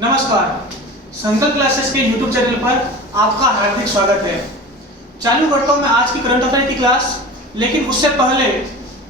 नमस्कार, संकल्प क्लासेस के YouTube चैनल पर आपका हार्दिक स्वागत है। चालू करता हूं मैं आज की करंट अफेयर की क्लास, लेकिन उससे पहले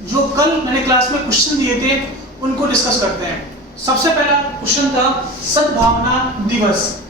जो कल मैंने क्लास में क्वेश्चन दिए थे उनको डिस्कस करते हैं। सबसे पहला क्वेश्चन था सद्भावना दिवस।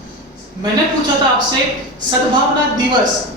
मैंने पूछा था आपसे सद्भावना दिवस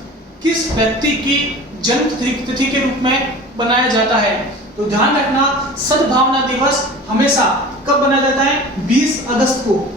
किस व्यक्ति की जन्म तिथि के रूप में बनाया जाता है। तो ध्यान रखना, सद्भावना दिवस हमेशा कब बनाया जाता है? 20 अगस्त को।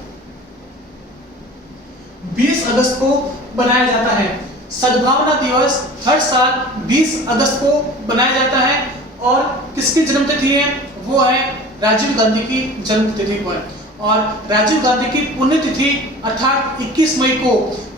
20 अगस्त को बनाया जाता है। सद्भावना दिवस हर साल 20 अगस्त को बनाया जाता है और किसकी जन्मतिथि है? वो है राजीव गांधी की जन्मतिथि पर। और राजीव गांधी की पुण्यतिथि अर्थात 21 मई को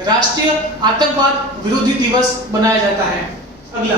राष्ट्रीय आतंकवाद विरोधी दिवस बनाया जाता है। अगला,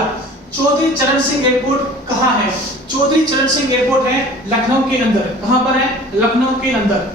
चौधरी चरण सिंह एयरपोर्ट कहाँ है? चौधरी चरण सिंह एयरपोर्ट है लखनऊ के अंदर। कहां पर है? लखनऊ के अंदर।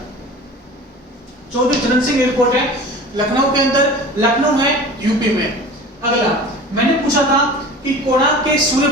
चौधरी चरण सिंह एयरपोर्ट है लखनऊ के अंदर। लखनऊ है यूपी में। अगला, मैंने पूछा था कि कोणार्क के सूर्य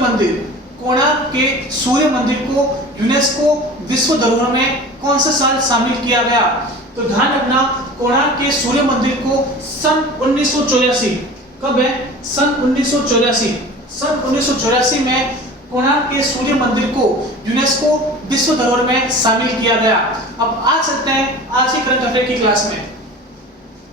मंदिर को यूनेस्को विश्व धरोहर में कौन सा साल शामिल किया गया? तो ध्यान रखना, कोणार्क के सूर्य मंदिर को सन 1984, कब है? सन 1984। सन 1984 में कोणार्क के सूर्य मंदिर को यूनेस्को विश्व धरोहर में शामिल किया गया। अब आ सकते हैं आज की करंट अफेयर की क्लास में।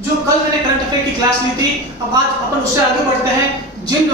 जो कल मैंने करंट अफेयर की क्लास ली थी, अब आज अपन उससे आगे बढ़ते हैं। जिन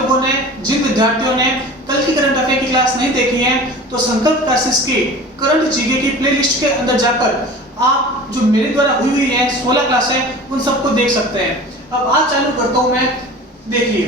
विद्यार्थियों ने कल की करंट अफेयर की क्लास नहीं देखी है, तो संकल्प क्लासेस की करंट जीके की प्लेलिस्ट के अंदर जाकर आप जो मेरे द्वारा हुई है 16 क्लासें उन सबको देख सकते हैं। अब आज चालू करता हूं मैं। देखिए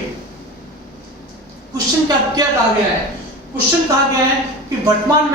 क्वेश्चन क्या कहा गया है। क्वेश्चन कहा गया है कि वर्तमान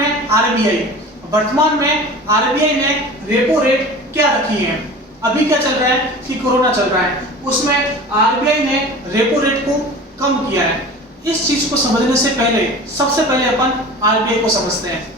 में आरबीआई ने रेपो रेट क्या रखी है। अभी क्या चल रहा है कि कोरोना चल रहा है, उसमें आरबीआई ने रेपो रेट को कम किया है। इस चीज को समझने से पहले सबसे पहले अपन आरबीआई को समझते हैं।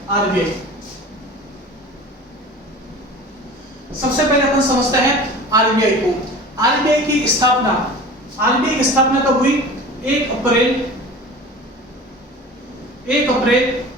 सबसे पहले अपन समझते हैं आरबीआई को। आरबीआई की स्थापना कब हुई? 1 अप्रैल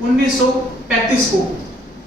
1935 को।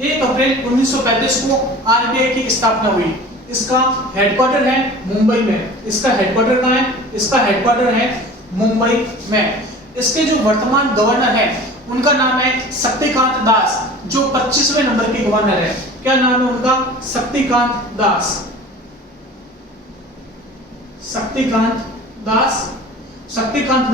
1 अप्रैल 1935 को आरबीआई की स्थापना हुई। इसका हेडक्वार्टर है मुंबई में। इसका हेडक्वार्टर कहाँ है? इसका हेडक्वार्टर है मुंबई में। इसके जो वर्तमान गवर्नर है उनका नाम है शक्तिकांत दास, जो 25वें नंबर के गवर्नर है। क्या नाम है उनका? शक्तिकांत दास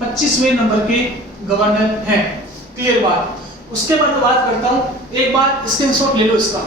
25वें नंबर के गवर्नर हैं। क्लियर बात। उसके बाद मैं बात करता हूं, एक बार स्क्रीनशॉट ले लो इसका।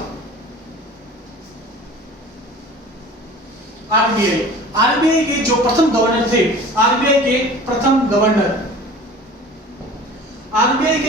आरबीआई के जो प्रथम गवर्नर थे, आरबीआई के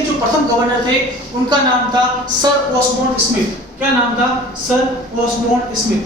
जो प्रथम गवर्नर थे उनका नाम था सर ओस्बोर्न स्मिथ। क्या नाम था? Sir Osborne Smith.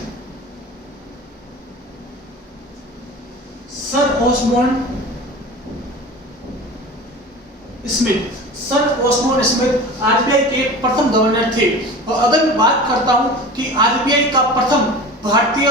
Sir Osborne Smith RBI के प्रथम गवर्नर थे। और अगर मैं बात करता हूं कि आरबीआई का प्रथम भारतीय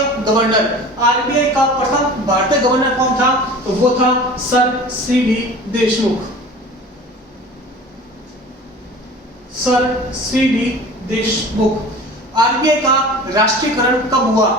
गवर्नर कौन था, तो वो था सर सीडी देशमुख। आरबीआई का राष्ट्रीयकरण कब हुआ?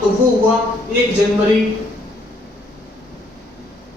तो वो हुआ 1 जनवरी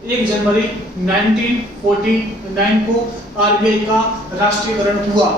1949 को आरबीआई का राष्ट्रीयकरण हुआ।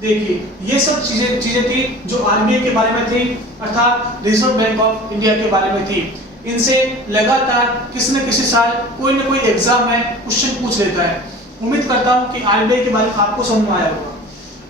देखिए ये सब चीजें थी जो आरबीआई के बारे में थी, अर्थात रिजर्व बैंक ऑफ इंडिया के बारे में थी। इनसे लगातार किसी न किसी साल कोई न कोई एग्जाम में क्वेश्चन पूछ लेता है। उम्मीद करता हूं कि आरबीआई के बारे में आपको समझ में आया होगा।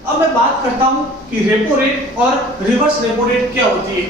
अब मैं बात करता हूं कि रेपो रेट और रिवर्स रेपो रेट क्या होती है।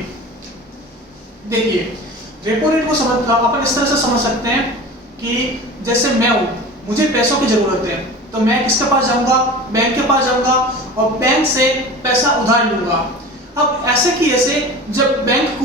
देखिए रेपो रेट को अपन इस तरह से समझ सकते हैं कि जैसे मैं हूं, मुझे पैसों की जरूरत है, तो मैं किसके पास जाऊंगा? बैंक के पास जाऊंगा और बैंक से पैसा उधार लूंगा। अब ऐसे कि ऐसे जब बैंक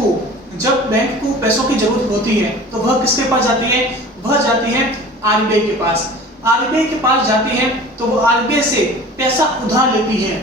को पैसों की जरूरत होती है तो वह किसके पास जाती है? वह जाती है आरबीआई के पास। आरबीआई के पास जाती है तो वो आरबीआई से पैसा उधार लेती है।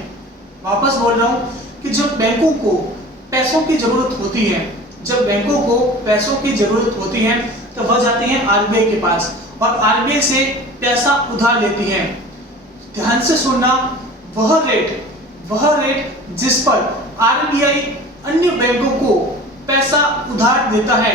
वापस बोल रहा हूं कि जब बैंकों को पैसों की जरूरत होती है तो वह जाती है आरबीआई के पास और आरबीआई से पैसा उधार लेती है। ध्यान से सुनना, वह रेट जिस पर आरबीआई अन्य बैंकों को पैसा उधार देता है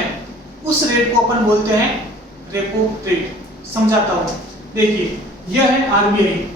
उस रेट को अपन बोलते हैं रेपो रेट। समझाता हूं, देखिए यह है आरबीआई।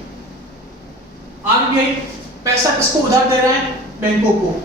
आरबीआई पैसा किसको उधार दे रहा है? बैंकों को।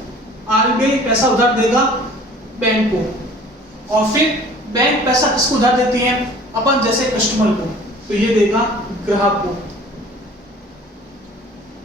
आरबीआई पैसा उधार देगा बैंक को, और फिर बैंक पैसा किसको उधार देती है? अपन जैसे कस्टमर को, तो ये देगा ग्राहक को।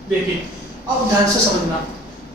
देखिए अब ध्यान से समझना,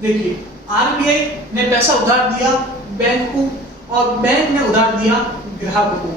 देखिए आरबीआई ने पैसा उधार दिया बैंक को और बैंक ने उधार दिया ग्राहक को।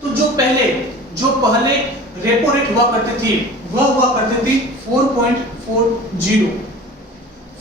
तो जो पहले रेपो रेट हुआ करती थी वह हुआ करती थी 4.40।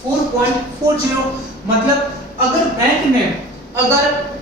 4.40 मतलब अगर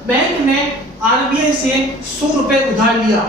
बैंक ने आरबीआई से 100 रुपए उधार लिया,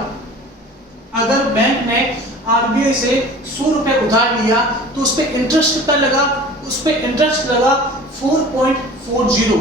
अगर बैंक ने आरबीआई से 100 रुपए उधार लिया तो उस पे इंटरेस्ट कितना लगा? उस पे इंटरेस्ट लगा 4.40।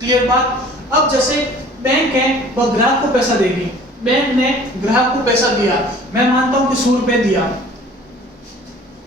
क्लियर बात? अब जैसे बैंक है वह ग्राहक को पैसा देगी, बैंक ने ग्राहक को पैसा दिया, मैं मानता हूं कि 100 रुपए दिया,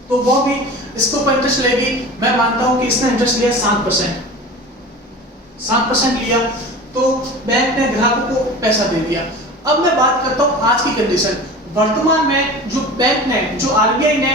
तो वो भी इसके ऊपर इंटरेस्ट लेगी। मैं मानता हूं कि इसने इंटरेस्ट लिया 7% लिया, तो बैंक ने ग्राहक को पैसा दे दिया। अब मैं बात करता हूं आज की कंडीशन। वर्तमान में जो बैंक ने, जो आरबीआई ने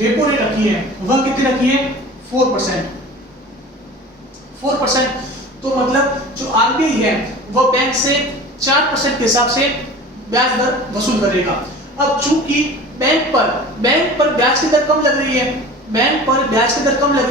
रेपो रेट रखी है वह कितनी रखी है? 4%। तो मतलब जो आरबीआई है वह बैंक से 4% के हिसाब से ब्याज दर वसूल करेगा। अब चूंकि बैंक पर ब्याज की दर कम लग रही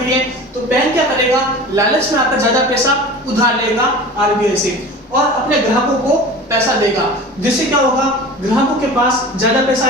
है, तो बैंक क्या करेगा? लालच में आकर ज्यादा पैसा उधार लेगा आरबीआई से और अपने ग्राहकों को पैसा देगा, जिससे क्या होगा? ग्राहकों के पास ज्यादा पैसा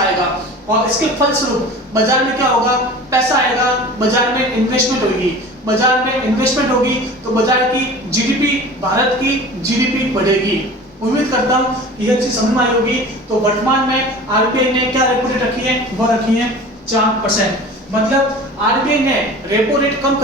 आएगा, और इसके फलस्वरूप बाजार में क्या होगा? पैसा आएगा, बाजार में इन्वेस्टमेंट होगी, तो बाजार की जीडीपी, भारत की जीडीपी बढ़ेगी। उम्मीद करता हूं कि यह चीज समझ में आई होगी। तो वर्तमान में आरबीआई ने क्या रेपो रेट रखी है? वह रखी है 4%। मतलब आरबीआई ने रेपो रेट कम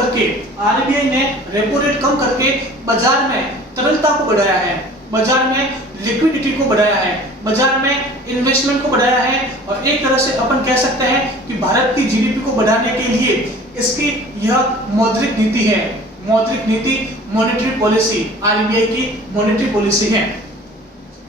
करके बाजार में तरलता को बढ़ाया है, बाजार में लिक्विडिटी को बढ़ाया है, बाजार में इन्वेस्टमेंट को बढ़ाया है, और एक तरह से अपन कह सकते हैं कि भारत की जीडीपी को बढ़ाने के लिए इसकी यह मौद्रिक नीति है। मॉनेटरी पॉलिसी आरबीआई की मॉनेटरी पॉलिसी है।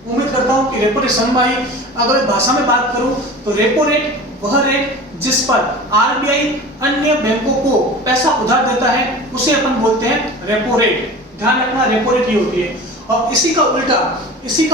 उम्मीद करता हूं कि रेपो रेट समझ में आई। अगर भाषा में बात करूं तो रेपो रेट वह रेट जिस पर आरबीआई अन्य बैंकों को पैसा उधार देता है उसे अपन बोलते हैं रेपो रेट। ध्यान रखना, रेपो रेट ये होती है। और इसी का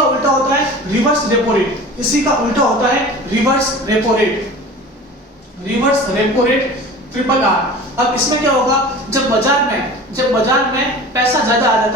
उल्टा होता है reverse repo rate. Reverse repo rate RRR। अब इसमें क्या होगा? जब बाजार में पैसा ज्यादा आ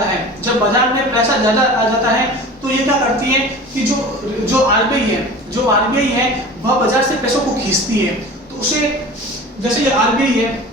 जाता है, तो ये क्या करती है कि जो आरबीआई है वह बाजार से पैसों को खींचती है। तो उसे, जैसे ये आरबीआई है,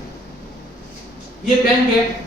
ये बैंक है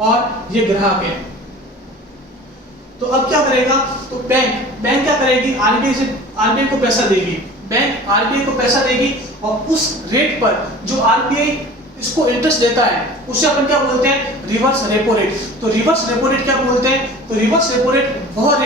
और ये ग्राहक है, तो अब क्या करेगा? तो बैंक क्या करेगी? आरबीआई को पैसा देगी, बैंक आरबीआई को पैसा देगी, और उस रेट पर जो आरबीआई इसको इंटरेस्ट देता है उसे अपन क्या बोलते हैं? Reverse repo rate. तो रिवर्स रेपो रेट क्या बोलते हैं? तो रिवर्स रेपो रेट वह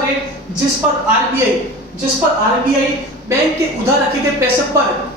रेट जिस पर आरबीआई बैंक के उधार रखे गए पैसे पर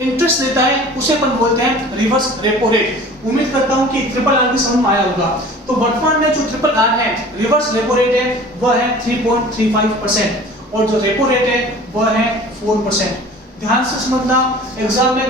इंटरेस्ट देता है उसे अपन बोलते हैं रिवर्स रेपो रेट। उम्मीद करता हूं कि RRR की समझ में आया होगा। तो वर्तमान में जो RRR है, रिवर्स रेपो रेट है, वह है 3.35%, और जो रेपो रेट है वह है 4%। ध्यान से समझना,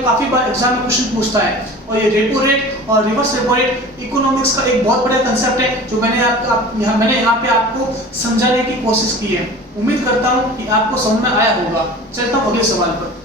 काफी बार एग्जाम में क्वेश्चन पूछता है, और ये रेपो रेट और रिवर्स रेपो रेट इकोनॉमिक्स का एक बहुत बड़ा कंसेप्ट है जो मैंने यहाँ पे आपको समझाने की कोशिश की है। उम्मीद करता हूँ कि आपको समझ में आया होगा। चलता हूँ अगले सवाल पर।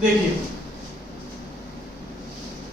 देखिए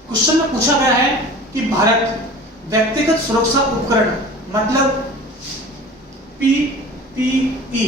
क्वेश्चन में पूछा गया है कि भारत व्यक्तिगत सुरक्षा उपकरण मतलब PPE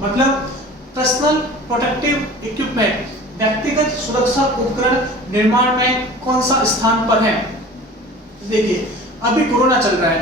मतलब पर्सनल प्रोटेक्टिव इक्विपमेंट, व्यक्तिगत सुरक्षा उपकरण निर्माण में कौन सा स्थान पर है? देखिए अभी कोरोना चल रहा है,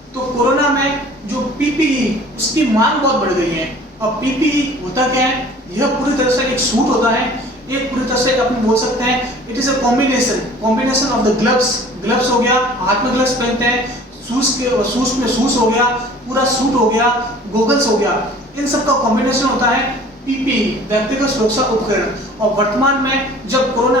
तो कोरोना में जो PPE उसकी मांग बहुत बढ़ गई है। अब PPE होता क्या है? यह पूरी तरह से एक सूट होता है, एक पूरी तरह से अपन बोल सकते हैं it is a combination of the gloves हो गया, हाथ में ग्लव्स पहनते हैं, शूज हो गया, पूरा सूट हो गया, गॉगल्स हो गया, इन सब का कॉम्बिनेशन होता है पीपीई व्यक्तिगत सुरक्षा उपकरण। और वर्तमान में जब कोरोना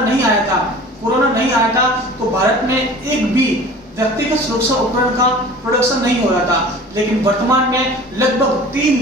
नहीं आया था तो भारत में एक भी व्यक्तिगत सुरक्षा उपकरण का प्रोडक्शन नहीं हो रहा था, लेकिन वर्तमान में लगभग 3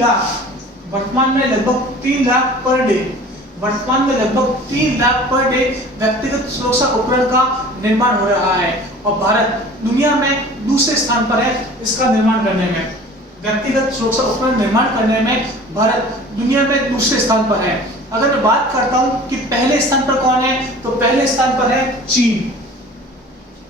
लाख पर डे व्यक्तिगत सुरक्षा उपकरण का निर्माण हो रहा है। और भारत दुनिया में दूसरे स्थान पर है इसका निर्माण करने में। व्यक्तिगत सुरक्षा उपकरण निर्माण करने में भारत दुनिया में दूसरे स्थान पर है। अगर मैं बात करता हूं कि पहले स्थान पर कौन है, तो पहले स्थान पर है चीन।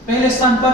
पहले स्थान पर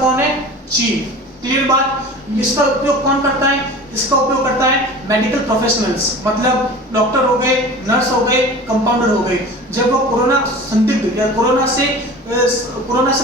कौन है? चीन। क्लियर बात। इसका उपयोग कौन करता है? इसका उपयोग करता है मेडिकल प्रोफेशनल्स, मतलब डॉक्टर हो गए, नर्स हो गए, कंपाउंडर हो गए। जब वो कोरोना संदिग्ध या कोरोना से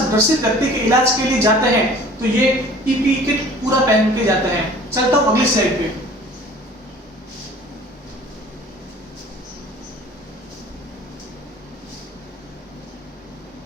ग्रसित व्यक्ति के इलाज के लिए जाते हैं तो ये पीपीई किट पूरा पहन के जाते हैं। चलता हूं अगली स्लाइड पे।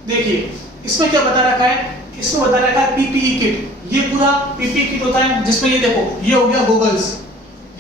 देखिए इसमें क्या बता रखा है, इसमें बता रखा है पीपीई किट। ये पूरा पीपीई किट होता है जिसमें ये देखो, ये हो गया गॉगल्स,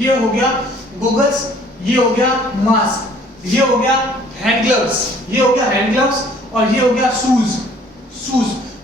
ये हो गया मास्क, ये हो गया हैंड ग्लव्स, और ये हो गया शूज,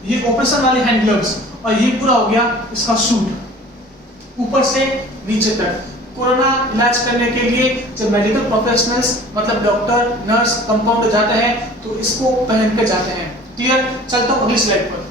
ये ऑपरेशन वाले हैंड ग्लव्स, और ये पूरा हो गया इसका सूट ऊपर से नीचे तक। कोरोना इलाज करने के लिए जब मेडिकल प्रोफेशनल्स मतलब डॉक्टर, नर्स, कंपाउंडर जाते हैं तो इसको पहन के जाते हैं। क्लियर। चलता हूं अगली स्लाइड पर।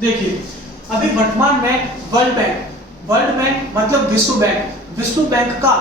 देखिए अभी वर्तमान में वर्ल्ड बैंक मतलब विश्व बैंक का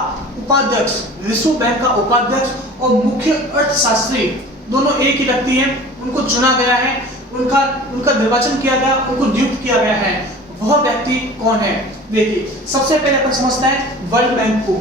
उपाध्यक्ष और मुख्य अर्थशास्त्री दोनों एक ही व्यक्ति हैं। उनको चुना गया है, उनका निर्वाचन किया गया, उनको नियुक्त किया गया है। वह व्यक्ति कौन है? देखिए सबसे पहले अपन समझते हैं वर्ल्ड बैंक को,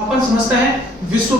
अपन समझते हैं विश्व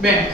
बैंक।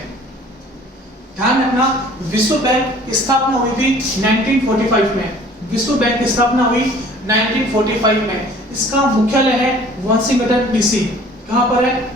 ध्यान रखना, विश्व बैंक की स्थापना हुई थी 1945 में। विश्व बैंक की स्थापना हुई 1945 में। इसका मुख्यालय है वाशिंगटन डीसी। कहां पर है?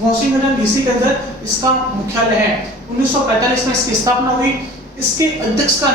वाशिंगटन डीसी के अंदर इसका मुख्यालय है। 1945 में इसकी स्थापना हुई। इसके अध्यक्ष का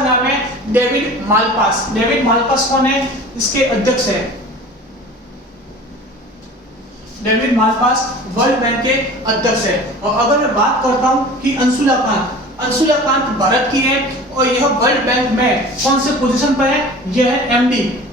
नाम है डेविड मालपास कौन है? इसके अध्यक्ष है डेविड मालपास, वर्ल्ड बैंक के अध्यक्ष है। और अगर मैं बात करता हूं कि अंशुला कांत भारत की है और यह वर्ल्ड बैंक में कौन से पोजीशन पर है? यह है एमडी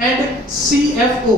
एंड सीएफओ।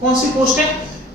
कौन सी पोस्ट है?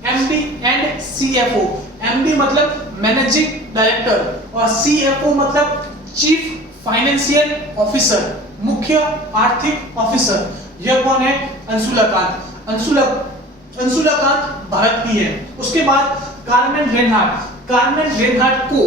MD and CFO. एमडी मतलब मैनेजिंग डायरेक्टर और सीएफओ मतलब चीफ फाइनेंशियल ऑफिसर, मुख्य आर्थिक ऑफिसर। यह कौन है? अंशुला कांत भारत की है। उसके बाद कार्मेन रेनहार्ट को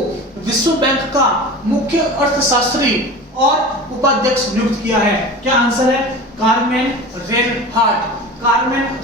विश्व बैंक का मुख्य अर्थशास्त्री और उपाध्यक्ष नियुक्त किया है। क्या आंसर है? कार्मेन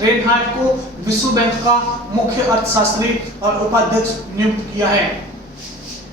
रेनहार्ट को विश्व बैंक का मुख्य अर्थशास्त्री और उपाध्यक्ष नियुक्त किया है।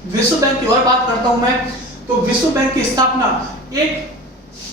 विश्व बैंक की और बात करता हूं मैं, तो विश्व बैंक की स्थापना एक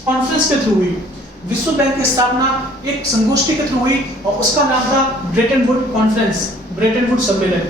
कॉन्फ्रेंस के थ्रू हुई। विश्व बैंक की स्थापना एक संगोष्ठी के थ्रू हुई और उसका नाम था Brayton would conference, Brayton would सम्मेलन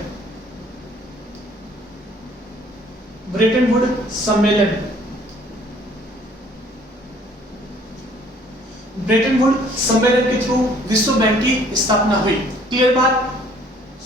के थ्रू विश्व बैंक की स्थापना हुई। क्लियर बात?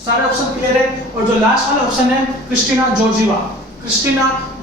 सारे ऑप्शन क्लियर है। और जो लास्ट वाला ऑप्शन है क्रिस्टिना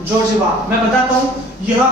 जॉर्जिवा, मैं बताता हूं, यह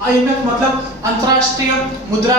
आईएमएफ मतलब अंतरराष्ट्रीय मुद्रा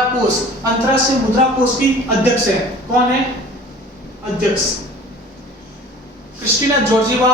कोष की अध्यक्ष है। कौन है अध्यक्ष? क्रिस्टिना जॉर्जिवा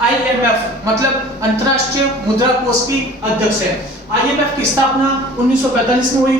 आईएमएफ मतलब अंतरराष्ट्रीय मुद्रा कोष की अध्यक्ष है। आईएमएफ की स्थापना 1945 में हुई।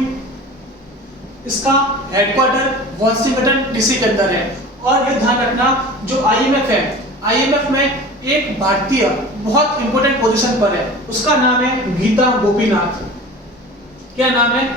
इसका हेडक्वार्टर वाशिंगटन डीसी के अंदर है। और ये ध्यान रखना, जो आईएमएफ है, आईएमएफ में एक भारतीय बहुत इंपॉर्टेंट पोजीशन पर है, उसका नाम है गीता गोपीनाथ। क्या नाम है?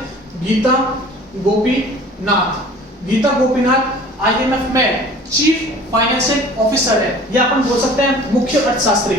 गीता गोपीनाथ आईएमएफ में चीफ फाइनेंशियल ऑफिसर है, या अपन बोल सकते हैं मुख्य अर्थशास्त्री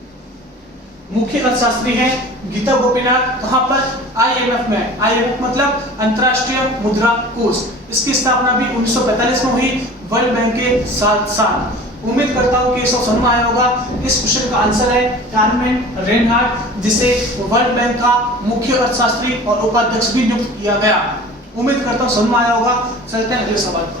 है गीता गोपीनाथ कहाँ पर? IMF में। IMF मतलब अंतर्राष्ट्रीय मुद्रा कोष। इसकी स्थापना भी 1945 में हुई, वर्ल्ड बैंक के साथ। उम्मीद करता हूं कि ये सब समझ में आया होगा। इस क्वेश्चन का आंसर है कार्मेन रेनहार्ट, जिसे वर्ल्ड बैंक का मुख्य अर्थशास्त्री और उपाध्यक्ष भी नियुक्त किया गया। उम्मीद करता हूं समझ में आया होगा। चलते हैं अगले सवाल पर।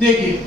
देखिए,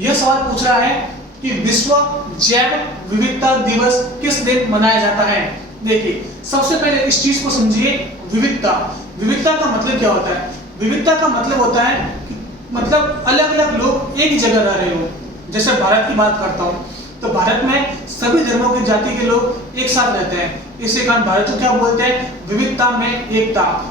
यह सवाल पूछ रहा है कि विश्व जैव विविधता दिवस किस दिन मनाया जाता है। देखिए, सबसे पहले इस चीज को समझिए, विविधता। विविधता का मतलब क्या होता है? विविधता का मतलब होता है कि मतलब अलग अलग लोग एक ही जगह रह रहे हो। जैसे भारत की बात करता हूँ, तो भारत में सभी धर्मों की जाति के लोग एक साथ रहते हैं। इसी कारण भारत को क्या बोलते हैं? विविधता में एकता,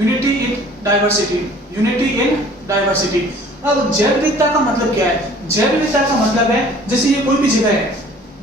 unity in diversity, unity in diversity. अब जैव विविधता का मतलब क्या है? जैव विविधता का मतलब है जैसे ये कोई भी जगह है,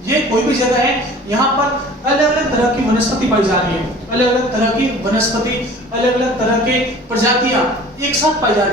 ये कोई भी जगह है, यहाँ पर अलग अलग तरह की वनस्पति पाई जा रही है, अलग अलग तरह की वनस्पति, अलग अलग तरह के प्रजातियां एक साथ पाई जा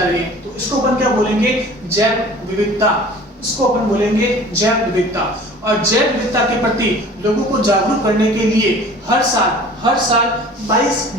रही है। तो इसको अपन क्या बोलेंगे? जैव विविधता। इसको अपन बोलेंगे जैव विविधता। और जैव विविधता के प्रति लोगों को जागरूक करने के लिए हर साल 22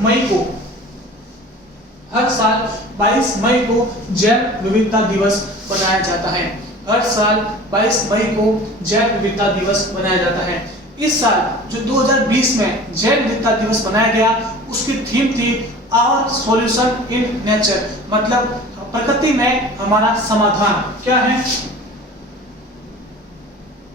मई को जैव विविधता दिवस मनाया जाता है। हर साल 22 मई को जैव विविधता दिवस मनाया जाता है। इस साल जो 2020 में जैव विविधता दिवस मनाया गया, उसकी थीम थी आवर सॉल्यूशन इन नेचर, मतलब प्रकृति में हमारा समाधान। क्या है?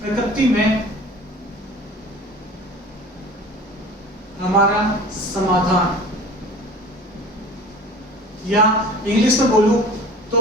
प्रकृति में हमारा समाधान, या इंग्लिश में बोलूं तो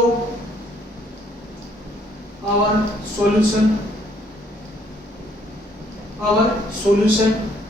our solution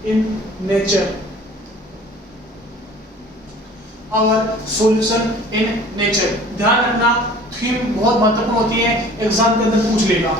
in nature, our solution in nature. ध्यान रखना, थीम बहुत महत्वपूर्ण होती है, एग्जाम के अंदर पूछ लेगा।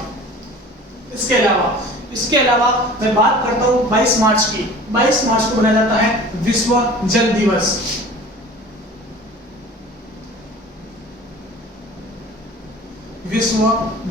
इसके अलावा मैं बात करता हूं 22 मार्च की। 22 मार्च को मनाया जाता है विश्व जल दिवस। विश्व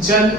जल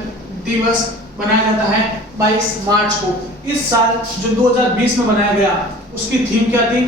दिवस मनाया जाता है 22 मार्च को। इस साल जो 2020 में मनाया गया, उसकी थीम क्या थी?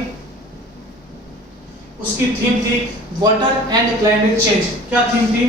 उसकी थीम थी वाटर एंड क्लाइमेट चेंज। क्या थीम थी?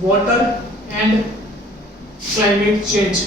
Water and climate change.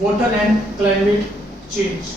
Water and climate change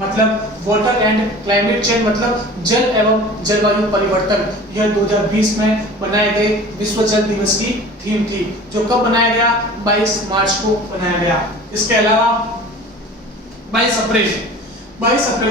मतलब वाटर एंड क्लाइमेट चेंज मतलब जल एवं जलवायु परिवर्तन। यह 2020 में बनाए गए विश्व जल दिवस की थीम थी, जो कब बनाया गया? 22 मार्च को बनाया गया। इसके अलावा 22 अप्रैल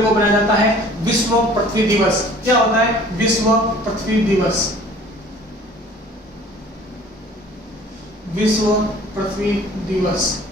को बनाया जाता है विश्व पृथ्वी दिवस। क्या होता है? विश्व पृथ्वी दिवस। विश्व पृथ्वी दिवस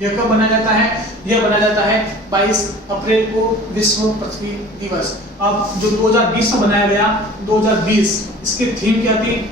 यह कब बनाया जाता है? यह बनाया जाता है 22 अप्रैल को विश्व पृथ्वी दिवस। अब जो 2020 में बनाया गया, 2020 इसकी थीम क्या थी?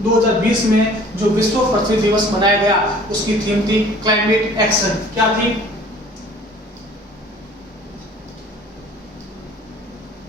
2020 में जो विश्व पृथ्वी दिवस मनाया गया, उसकी थीम थी क्लाइमेट एक्शन। क्या थी?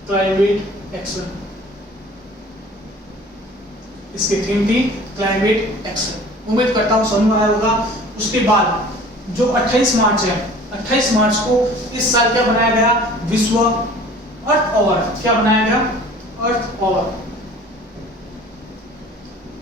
Climate action. इसकी थीम थी क्लाइमेट एक्शन। उम्मीद करता हूं समझ में आया होगा। उसके बाद जो 28 मार्च है, 28 मार्च को इस साल क्या बनाया गया? विश्व अर्थ आवर। क्या बनाया गया? अर्थ आवर।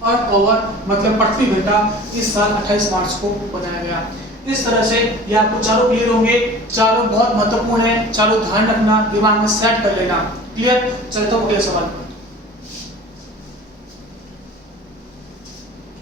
अर्थ आवर मतलब पृथ्वी घंटा इस साल 28 मार्च को बनाया गया। इस तरह से ये आपको चारों क्लियर होंगे। चारों बहुत महत्वपूर्ण है, चारों ध्यान रखना, दिमाग में सेट कर लेना। क्लियर? चलता हूं अगले सवाल पर।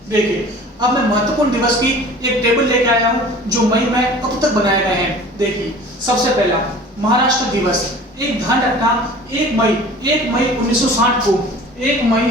देखिए, अब मैं महत्वपूर्ण दिवस की एक टेबल लेके आया हूं जो मई में कब तक बनाए गए हैं। देखिए, सबसे पहला महाराष्ट्र दिवस। एक ध्यान रखना, 1 मई 1960 को 1 मई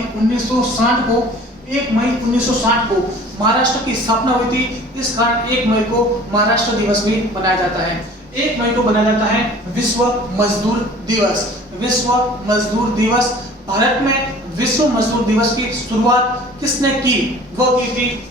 1960 को महाराष्ट्र की स्थापना हुई थी। इस कारण 1 मई को महाराष्ट्र दिवस भी मनाया जाता है। 1 मई को मनाया जाता है विश्व मजदूर दिवस। विश्व मजदूर दिवस। भारत में विश्व मजदूर दिवस की शुरुआत किसने की? वह की थी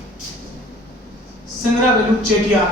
सिंगरावेलु चेटियार।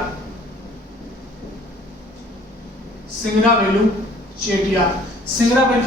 सिंगरावेलु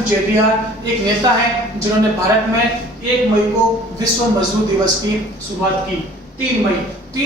चेटियार एक नेता है जिन्होंने भारत में 1 मई को विश्व मजदूर दिवस की शुरुआत की। 3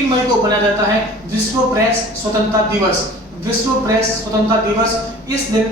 मई को बनाया जाता है विश्व प्रेस स्वतंत्रता दिवस। विश्व प्रेस स्वतंत्रता दिवस, इस दिन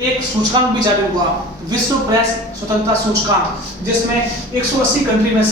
एक सूचकांक भी जारी हुआ, विश्व प्रेस स्वतंत्रता सूचकांक, जिसमें 180 कंट्री में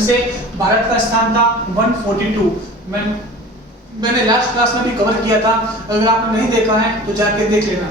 से भारत का स्थान था 142। मैंने लास्ट क्लास में भी कवर किया था, अगर आपने नहीं देखा है तो जाके देख लेना।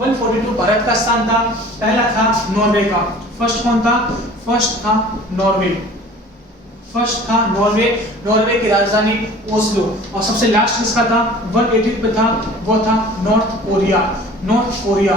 142 भारत का स्थान था। पहला था नॉर्वे का। फर्स्ट कौन था? फर्स्ट था नॉर्वे। नॉर्वे की राजधानी ओस्लो। और सबसे लास्ट किसका था? 180 पे था, वो था नॉर्थ कोरिया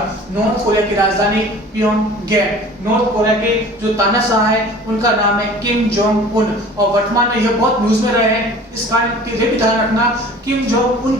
की राजधानी प्योंगयांग। नॉर्थ कोरिया के जो तानाशाह है उनका नाम है किम जोंग उन, और वर्तमान में यह बहुत न्यूज में रहे हैं। इस कारण ये भी ध्यान रखना, किम जोंग उन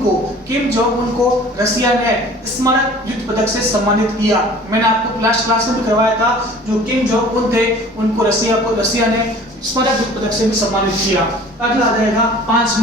को रसिया ने स्मारक युद्ध पदक से सम्मानित किया। मैंने आपको लास्ट क्लास में भी करवाया था, जो किम जोंग उन थे उनको रसिया ने स्मारक युद्ध पदक से भी सम्मानित किया। अगला आ जाएगा 5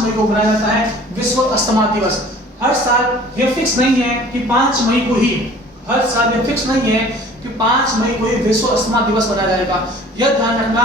मई को मनाया जाता है विश्व अस्थमा दिवस। हर साल ये फिक्स नहीं है कि 5 मई को ही विश्व अस्थमा दिवस मनाया जाएगा। यह ध्यान रखना,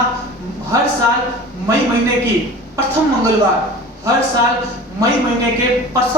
हर साल मई महीने के प्रथम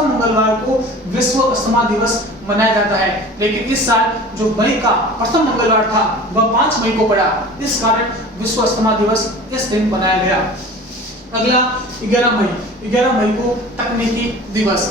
मंगलवार को विश्व अस्थमा दिवस मनाया जाता है। लेकिन इस साल जो मई का प्रथम मंगलवार था वह 5 मई को पड़ा, इस कारण विश्व अस्थमा दिवस इस दिन मनाया गया। अगला 11 मई को तकनीकी दिवस।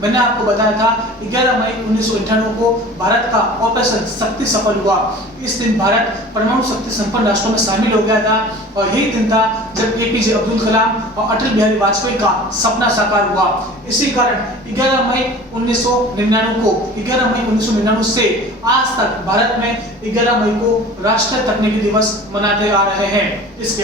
मैंने आपको बताया था 11 मई 1998 को भारत का ऑपरेशन शक्ति सफल हुआ। इस दिन भारत परमाणु शक्ति संपन्न राष्ट्रों में शामिल हो गया था, और यही दिन था जब एपीजे अब्दुल कलाम और अटल बिहारी वाजपेयी का सपना साकार हुआ। इसी कारण 11 मई 1999 से आज तक भारत में 11 मई को राष्ट्रीय तकनीकी दिवस मनाते आ रहे हैं। इसके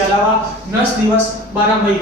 अलावा नर्स दिवस 12 मई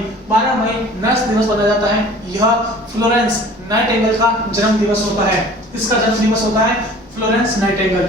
नर्स दिवस मनाया जाता है। यह फ्लोरेंस नाइटिंगेल का जन्म दिवस होता है। इसका जन्म दिवस होता है फ्लोरेंस नाइटिंगेल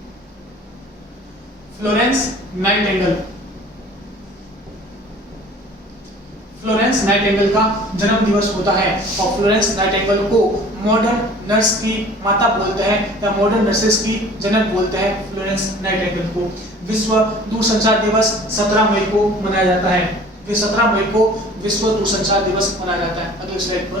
का जन्म दिवस होता है। और फ्लोरेंस नाइटिंगेल को मॉडर्न नर्स की माता बोलते हैं, या मॉडर्न नर्सेस की जनक बोलते हैं फ्लोरेंस नाइटिंगेल को। विश्व दूरसंचार दिवस 17 मई को मनाया जाता है। 17 मई को विश्व दूरसंचार दिवस मनाया जाता है। अगले स्लाइड पर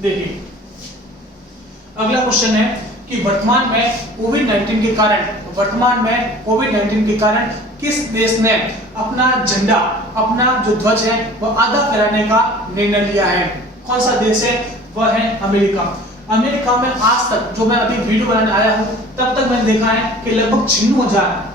देखिए, अगला क्वेश्चन है कि वर्तमान में कोविड-19 के कारण किस देश ने अपना झंडा, अपना जो ध्वज है वह आधा फहराने का निर्णय लिया है? कौन सा देश है? वह है अमेरिका। अमेरिका में आज तक, जो मैं अभी वीडियो बनाने आया हूं, तब तक मैंने देखा है कि लगभग 96,000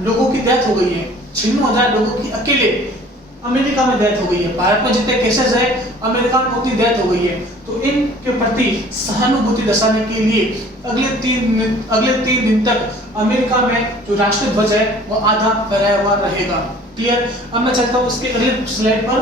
लोगों की डेथ हो गई है। 96,000 लोगों की अकेले अमेरिका में डेथ हो गई है। भारत में जितने केसेस है, अमेरिका में उतनी डेथ हो गई है। तो इनके प्रति सहानुभूति दर्शाने के लिए अगले 3 दिन तक अमेरिका में जो राष्ट्रीय ध्वज है वह आधा फहराया हुआ रहेगा। क्लियर? अब मैं चलता हूं उसके अगले स्लाइड पर।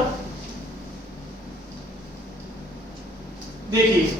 देखिए,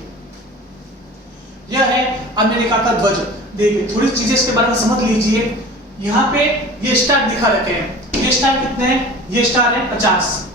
यह है अमेरिका का ध्वज। देखिए, थोड़ी चीजें इसके बारे में समझ लीजिए। यहाँ पे ये स्टार दिखा रखे हैं। ये स्टार कितने हैं? ये स्टार है 50।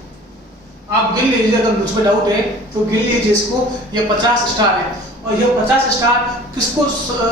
आप गिन लीजिए, अगर मुझ पे डाउट है तो गिन लीजिए इसको। ये 50 स्टार है, और ये 50 स्टार किसको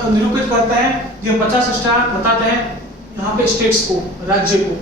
निरूपित करते हैं? ये 50 स्टार बताते हैं यहाँ पे स्टेट्स को, राज्य को।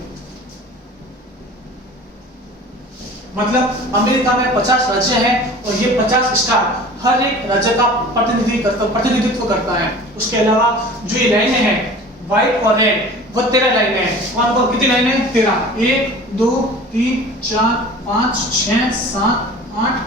मतलब अमेरिका में 50 राज्य हैं, और ये 50 स्टार हर एक राज्य का प्रतिनिधित्व करता है। उसके अलावा जो ये लाइनें हैं व्हाइट और रेड, वह 13 लाइनें हैं। कौन कितनी लाइनें हैं? 13। 1 2 3 4 5 6 7 8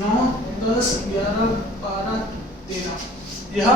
9 10 11 12 13। यह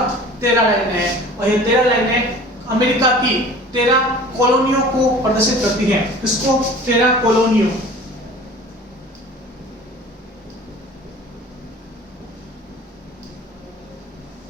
13 लाइनें हैं, और ये 13 लाइनें अमेरिका की 13 कॉलोनियों को प्रदर्शित करती हैं। किसको? 13 कॉलोनियों।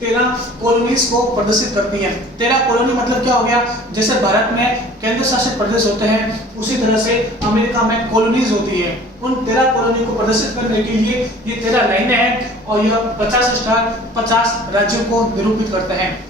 13 कॉलोनीज को प्रदर्शित करती हैं। 13 कॉलोनी मतलब क्या हो गया? जैसे भारत में केंद्र शासित प्रदेश होते हैं, उसी तरह से अमेरिका में कॉलोनीज होती हैं। उन 13 कॉलोनी को प्रदर्शित करने के लिए ये 13 लाइनें हैं, और यह 50 स्टार 50 राज्यों को निरूपित करते हैं।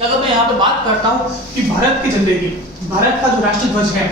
अगर मैं यहाँ पे बात करता हूँ कि भारत के झंडे की, भारत का जो राष्ट्रीय ध्वज है,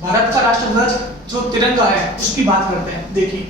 भारत का राष्ट्रीय ध्वज जो तिरंगा है उसकी बात करते हैं। देखिए,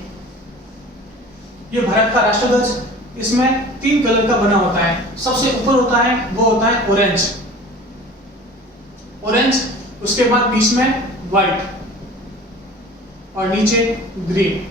ये भारत का राष्ट्रीय ध्वज, इसमें 3 कलर का बना होता है। सबसे ऊपर होता है वो होता है ऑरेंज, उसके बाद बीच में व्हाइट और नीचे ग्रीन,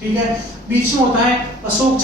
ठीक है। बीच में होता है अशोक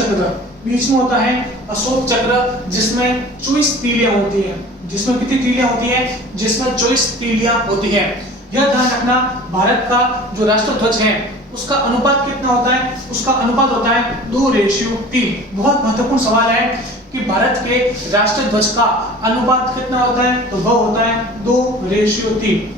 चक्र, जिसमें 24 तीलियां होती हैं। जिसमें कितनी तीलियां होती हैं? जिसमें 24 तीलियां होती हैं। यह ध्यान रखना, भारत का जो राष्ट्रध्वज है उसका अनुपात कितना होता है? उसका अनुपात होता है 2:3। बहुत महत्वपूर्ण सवाल है कि भारत के राष्ट्रध्वज का अनुपात कितना होता है, तो वह होता है 2:3।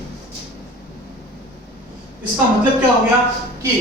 इसका मतलब क्या हो गया कि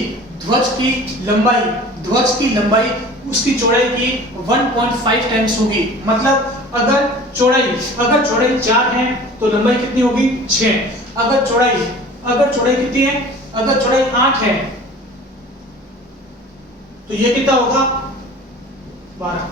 ध्वज की लंबाई उसकी चौड़ाई की 1.5 टाइम्स होगी। मतलब अगर चौड़ाई 4 है तो लंबाई कितनी होगी? 6। अगर चौड़ाई कितनी है? अगर चौड़ाई 8 है तो ये कितना होगा? 12।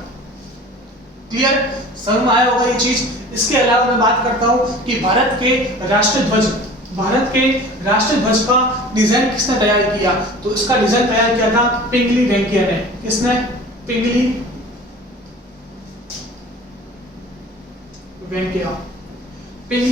क्लियर? समझ में आया होगा ये चीज। इसके अलावा मैं बात करता हूं कि भारत के राष्ट्रध्वज का डिजाइन किसने तैयार किया? तो इसका डिजाइन तैयार किया था पिंगली वेंकैया ने। किसने? पिंगली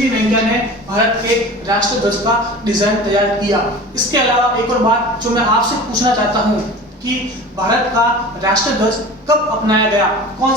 वेंकैया ने भारत के राष्ट्रध्वज का डिजाइन तैयार किया। इसके अलावा एक और बात जो मैं आपसे पूछना चाहता हूं कि भारत का राष्ट्रध्वज कब अपनाया गया? कौन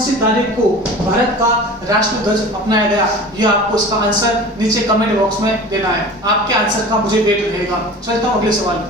सी तारीख को भारत का राष्ट्रध्वज अपनाया गया? ये आपको इसका आंसर नीचे कमेंट बॉक्स में देना है। आपके आंसर का मुझे वेट रहेगा। चलता हूं अगले सवाल में।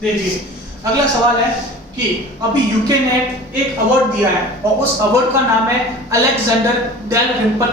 देखिए अगला सवाल है कि अभी यूके ने एक अवार्ड दिया है और उस अवार्ड का नाम है अलेक्जेंडर डेलरिम्पल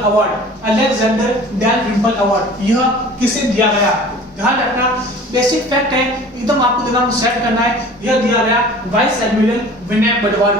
अवार्ड। यह किसे दिया गया? ध्यान रखना, बेसिक फैक्ट है, एकदम आपको दिमाग में सेट करना है। यह दिया गया वाइस एडमिरल विनय बटवाल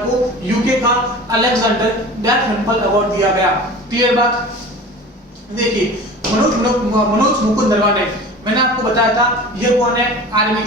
को यूके का अलेक्जेंडर डेलरिम्पल अवार्ड दिया गया। क्लियर बात? देखिए मनोज मुकुंद नरवाने, मैंने आपको बताया था ये कौन है? आर्मी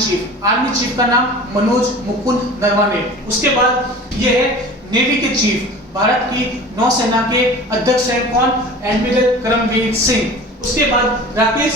चीफ का नाम मनोज मुकुंद नरवाने। उसके बाद ये है नेवी के चीफ, भारत की नौसेना के अध्यक्ष है कौन? एडमिरल करमवीर सिंह। उसके बाद राकेश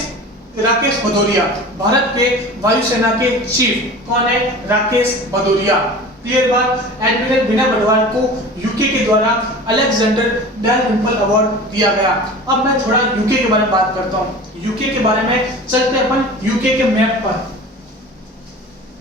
भदौरिया, भारत के वायुसेना के चीफ कौन है? राकेश भदौरिया। क्लियर बात? एडमिरल विनय बटवाल को यूके के द्वारा अलेक्जेंडर डेलरिम्पल अवार्ड दिया गया। अब मैं थोड़ा यूके के बारे में बात करता हूं। यूके के बारे में चलते अपन यूके के मैप पर।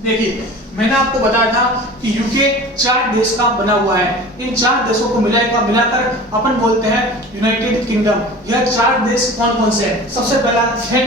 देखिए मैंने आपको बताया था कि यूके 4 देश का बना हुआ है। इन 4 देशों को मिलाकर अपन बोलते हैं यूनाइटेड किंगडम। यह 4 देश कौन से हैं? सबसे पहला है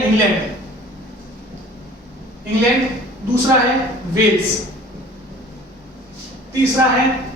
इंग्लैंड, दूसरा है वेल्स, तीसरा है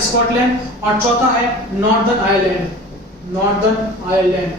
स्कॉटलैंड और चौथा है नॉर्दर्न आयरलैंड।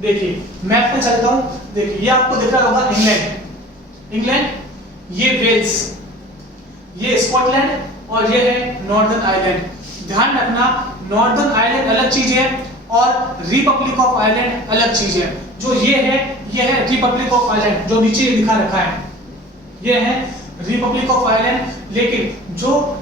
देखिए मैप पे चलता हूं। देखिए ये आपको दिख रहा होगा इंग्लैंड, ये वेल्स, ये स्कॉटलैंड और ये है नॉर्दर्न आयरलैंड। ध्यान रखना, नॉर्दर्न आयरलैंड अलग चीज है और रिपब्लिक ऑफ आयरलैंड अलग चीज है। जो ये है रिपब्लिक ऑफ आयरलैंड, जो नीचे दिखा रखा है ये है रिपब्लिक ऑफ आयरलैंड। लेकिन जो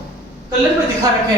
कलर में दिखा रखे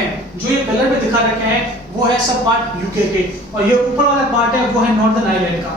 हैं वो है सब पार्ट यूके के, और ये ऊपर वाला पार्ट है वो है नॉर्दर्न आयरलैंड का।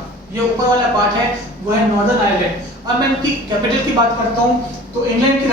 अब मैं इनकी कैपिटल की बात करता हूं तो इंग्लैंड की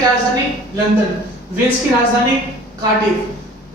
राजधानी लंदन, वेल्स की राजधानी कार्डिफ,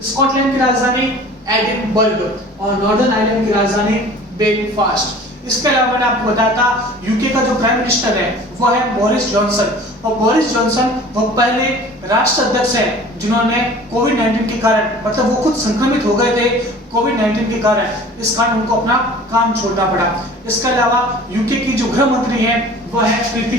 स्कॉटलैंड की राजधानी एडिनबर्ग और नॉर्दर्न आयरलैंड की राजधानी बेलफास्ट। इसके अलावा मैंने आपको बताया था यूके का जो प्राइम मिनिस्टर है वो है बोरिस जॉनसन, और बोरिस जॉनसन वो पहले राष्ट्राध्यक्ष हैं जिन्होंने कोविड-19 के कारण, मतलब वो खुद संक्रमित हो गए थे कोविड-19 के कारण, इस कारण उनको अपना काम छोड़ना पड़ा। इसके अलावा यूके की जो गृह मंत्री है वो है प्रीति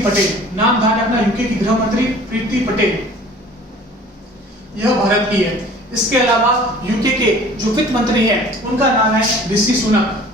पटेल। नाम ध्यान रखना, यूके की गृह मंत्री प्रीति पटेल, यह भारत की है। इसके अलावा यूके के जो वित्त मंत्री हैं उनका नाम है ऋषि सुनक,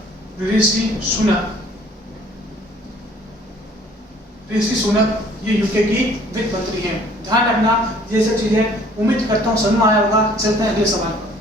ये यूके की वित्त मंत्री हैं। ध्यान रखना ये सब चीजें, उम्मीद करता हूं समझ में आया होगा। चलते हैं अगले सवाल पर।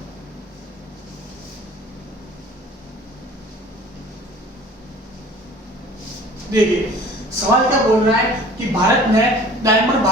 देखिए सवाल क्या बोल रहा है कि भारत ने डायमंड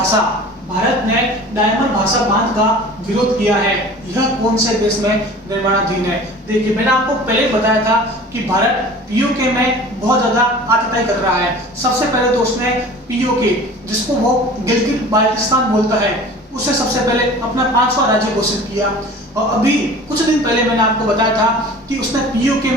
भाषा बांध का विरोध किया है, यह कौन से देश में निर्माणाधीन है। देखिए मैंने आपको पहले बताया था कि भारत पीओके में बहुत ज्यादा आतताई कर रहा है। सबसे पहले तो उसने पीओके, जिसको वो गिलगित बाल्टिस्तान बोलता है, उससे सबसे पहले अपना 5वां राज्य घोषित किया। और अभी कुछ दिन पहले मैंने आपको बताया था कि उसने पीओके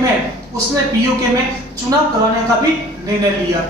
में चुनाव करवाने का भी निर्णय लिया।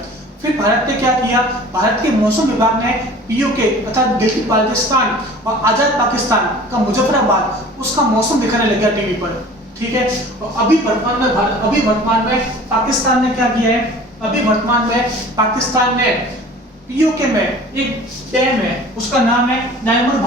फिर भारत ने क्या किया, भारत के मौसम विभाग ने पीओके अर्थात गिलगित बाल्टिस्तान और आजाद पाकिस्तान का मुजफ्फराबाद उसका मौसम दिखाने लग गया टीवी पर, ठीक है। और अभी वर्तमान में पाकिस्तान ने क्या किया है, पाकिस्तान ने पीओके में एक डैम है, उसका नाम है डायमंड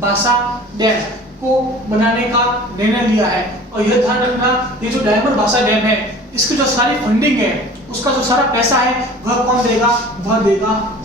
भाषा डैम को बनाने का निर्णय लिया है। और यह ध्यान रखना, ये जो डायमंड भाषा डैम है, इसकी जो सारी फंडिंग है, उसका जो सारा पैसा है, वह कौन देगा, वह देगा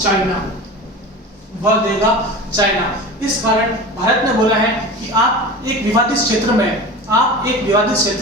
चाइना। इस कारण भारत ने बोला है कि आप एक विवादित क्षेत्र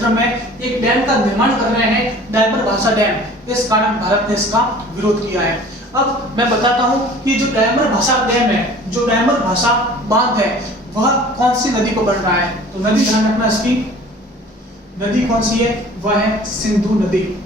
में एक डैम का निर्माण कर रहे हैं, डायमंड भाषा डैम। इस कारण भारत ने इसका विरोध किया है। अब मैं बताता हूं कि जो डायमंड भाषा डैम है, जो डायमंड भाषा बांध है, वह कौन सी नदी पर बन रहा है। तो नदी ध्यान रखना, इसकी नदी कौन सी है, वह है सिंधु नदी।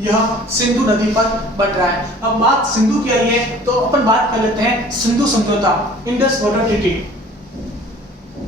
यह सिंधु नदी पर बन रहा है। अब बात सिंधु की आई है तो अपन बात कर लेते हैं सिंधु समझौता, इंडस वाटर ट्रीटी।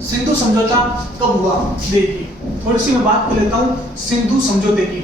सिंधु समझौता कब हुआ, देखिए थोड़ी सी मैं बात कर लेता हूं सिंधु समझौते की।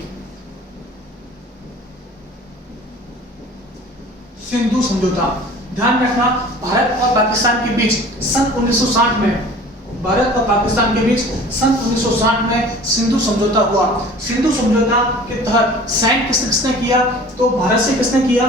सिंधु समझौता ध्यान रखना, भारत और पाकिस्तान के बीच सन 1960 में सिंधु समझौता हुआ। सिंधु समझौता के तहत साइन किसने किया, तो भारत से किसने किया,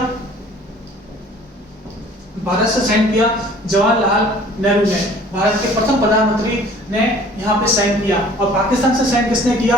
भारत से साइन किया जवाहरलाल नेहरू ने, भारत के प्रथम प्रधानमंत्री ने यहाँ पे साइन किया। और पाकिस्तान से साइन किसने किया,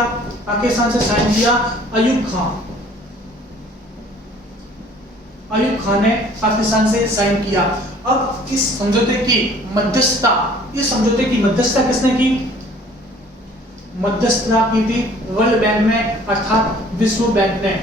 अयूब खान ने पाकिस्तान से साइन किया। अब इस समझौते की मध्यस्थता किसने की, मध्यस्थता की थी वर्ल्ड बैंक ने, अर्थात विश्व बैंक ने।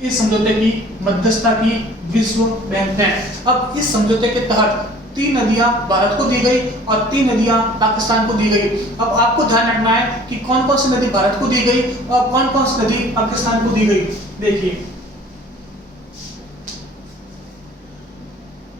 इस समझौते की मध्यस्थता की विश्व बैंक ने। अब इस समझौते के तहत 3 नदियां भारत को दी गई और 3 नदियां पाकिस्तान को दी गई। अब आपको ध्यान रखना है कि कौन कौन सी नदी भारत को दी गई और कौन कौन सी नदी पाकिस्तान को दी गई। देखिए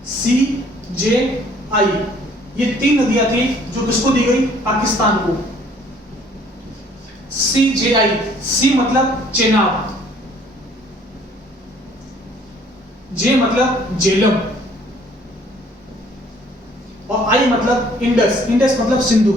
CJI, ये 3 नदियां थी जो किसको दी गई, पाकिस्तान को। CJI, C मतलब चेनाब, J मतलब झेलम और I मतलब इंडस मतलब सिंधु।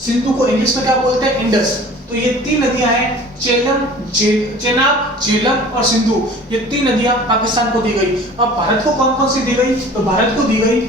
सिंधु को इंग्लिश में क्या बोलते हैं, इंडस। तो ये 3 नदियां हैं, चेनाब, झेलम और सिंधु। ये 3 नदियां पाकिस्तान को दी गई। अब भारत को कौन कौन सी दी गई, तो भारत को दी गई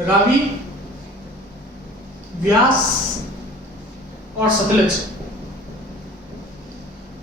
रावी, व्यास और सतलज।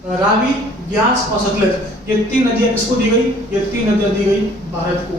रावी, व्यास और सतलज, ये 3 नदियां किसको दी गई, ये 3 नदियां दी गई भारत को।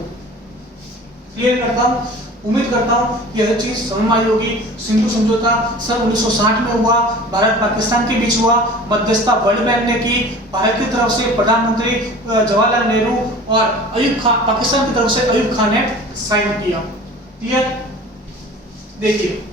क्लियर करता हूं, उम्मीद करता हूं यह चीज समझ में आई होगी। सिंधु समझौता सन 1960 में हुआ, भारत पाकिस्तान के बीच हुआ, मध्यस्थता वर्ल्ड बैंक ने की। भारत की तरफ से प्रधानमंत्री जवाहरलाल नेहरू और अयूब खान, पाकिस्तान की तरफ से अयूब खान ने साइन किया। क्लियर। देखिए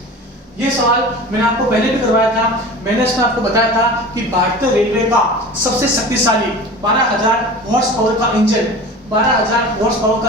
ये सवाल मैंने आपको पहले भी करवाया था। मैंने इसमें आपको बताया था कि भारतीय रेलवे का सबसे शक्तिशाली 12,000 हॉर्स पावर का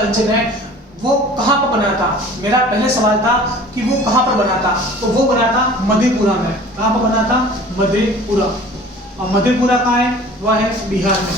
इंजन है, वो कहां पर बना था। मेरा पहले सवाल था कि वो कहां पर बना था, तो वो बना था मधेपुरा में। कहां पर बना था, मधेपुरा। और मधेपुरा कहां है, वह है बिहार में।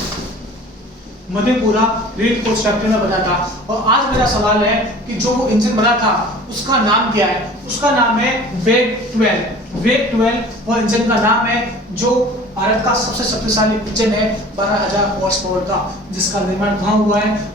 मधेपुरा रेल कोच फैक्ट्री में बना था। और आज मेरा सवाल है कि जो वो इंजन बना था उसका नाम क्या है, उसका नाम है वेग 12 वो इंजन का नाम है, जो भारत का सबसे शक्तिशाली इंजन है 12,000 हॉर्स पावर का, जिसका निर्माण कहाँ हुआ है,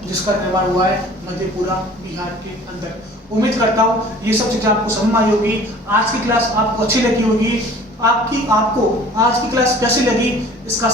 मधेपुरा बिहार के अंदर। उम्मीद करता हूँ ये सब चीजें आपको समझ में आई होगी। आज की क्लास आपको अच्छी लगी होगी। आपको आज की क्लास कैसी लगी, इसका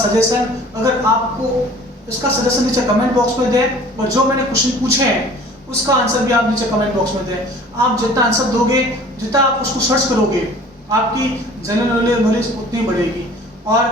सजेशन नीचे कमेंट बॉक्स में दें। और जो मैंने क्वेश्चन पूछे हैं उसका आंसर भी आप नीचे कमेंट बॉक्स में दें। आप जितना आंसर दोगे, जितना आप उसको सर्च करोगे, आपकी जनरल नॉलेज उतनी बढ़ेगी। और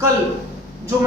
कल जो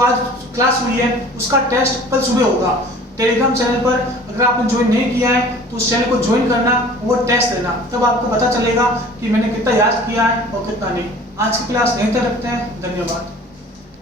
आज क्लास हुई है उसका टेस्ट कल सुबह होगा टेलीग्राम चैनल पर। अगर आपने ज्वाइन नहीं किया है तो उस चैनल को ज्वाइन करना, वो टेस्ट देना, तब आपको पता चलेगा कि मैंने कितना याद किया है और कितना नहीं। आज की क्लास यहीं तक रखते हैं। धन्यवाद।